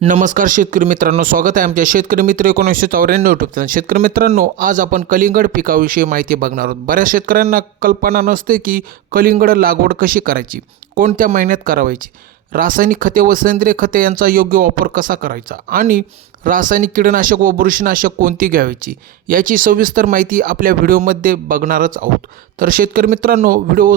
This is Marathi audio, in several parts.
नमस्कार शेतकरी मित्रांनो, स्वागत आहे आमच्या शेतकरी मित्र 1994 यूट्यूब चॅनल. शेतकरी मित्रांनो, आज आपण कलिंगड पिकाविषयी माहिती बघणार आहोत. बऱ्याच शेतकऱ्यांना कल्पना नसते की कलिंगड लागवड कशी करायची, कोणत्या महिन्यात करायची, रासायनिक खते व सेंद्रिय खते यांचा योग्य वापर कसा करायचा आणि रासायनिक कीटकनाशक व बुरशीनाशक कोणती घ्यायची याची सविस्तर माहिती आपल्या व्हिडिओमध्ये बघणारच आहोत. तर शेतकरी मित्रांनो, व्हिडिओ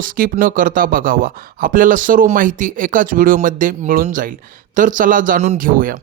स्किप न करता बघावा. आपल्याला सर्व माहिती एकाच व्हिडिओमध्ये मिळून जाईल. तर चला जाणून घेऊया.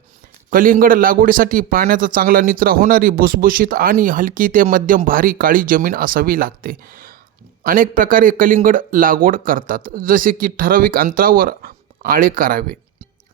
कलिंगड लागवडीसाठी पाण्याचा चांगला निचरा होणारी भुसभुशीत आणि हलकी ते मध्यम भारी काळी जमीन असावी लागते. अनेक प्रकारे कलिंगड लागवड करतात, जसे की ठराविक अंतरावर आळे करावे,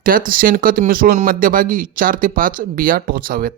त्यात शेणखत मिसळून मध्यभागी 4 ते 5 बिया टोचाव्यात.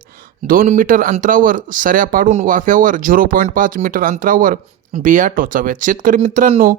2 मीटर अंतरावर सऱ्या पाडून वाफ्यावर 0.5 मीटर अंतरावर बिया टोचाव्यात. शेतकरी मित्रांनो,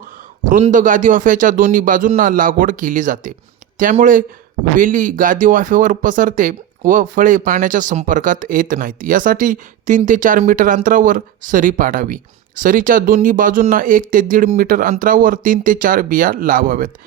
रुंद गादी वाफ्याच्या दोन्ही बाजूंना लागवड केली जाते, त्यामुळे वेली गादी वाफ्यावर पसरते व फळे पाण्याच्या संपर्कात येत नाहीत. यासाठी 3 ते 4 मीटर अंतरावर सरी पाडावी. सरीच्या दोन्ही बाजूंना 1 ते 1.5 मीटर अंतरावर 3 ते 4 बिया लावाव्यात.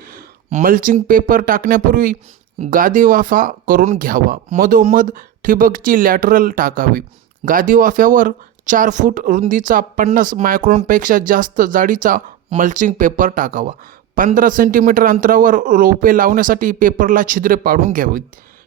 मल्चिंग पेपर टाकण्यापूर्वी गादी वाफा करून घ्यावा. मधोमध ठिबकची लॅटरल टाकावी. गादी वाफ्यावर 4 फूट रुंदीचा 50 मायक्रॉनपेक्षा जास्त जाडीचा मल्चिंग पेपर टाकावा. 15 सेंटीमीटर अंतरावर रोपे लावण्यासाठी पेपरला छिद्रे पाडून घ्यावीत.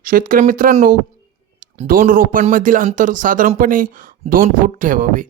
शेतकरी मित्रांनो, 2 रोपांमधील अंतर साधारणपणे 2 फूट ठेवावे.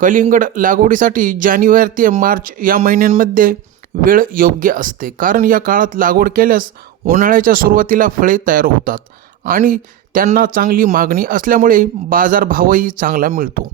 कलिंगड लागवडीसाठी जानेवारी ते मार्च या महिन्यांमध्ये वेळ योग्य असते, कारण या काळात लागवड केल्यास उन्हाळ्याच्या सुरुवातीला फळे तयार होतात आणि त्यांना चांगली मागणी असल्यामुळे बाजारभावही चांगला मिळतो.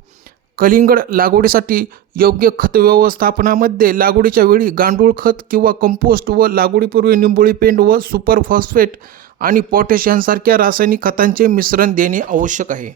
कलिंगड लागवडीसाठी योग्य खत व्यवस्थापनामध्ये लागवडीच्या वेळी गांडूळ खत किंवा कंपोस्ट व लागवडीपूर्वी निंबोळी पेंड व सुपर फॉस्फेट आणि पोटॅश यांसारख्या रासायनिक खतांचे मिश्रण देणे आवश्यक आहे.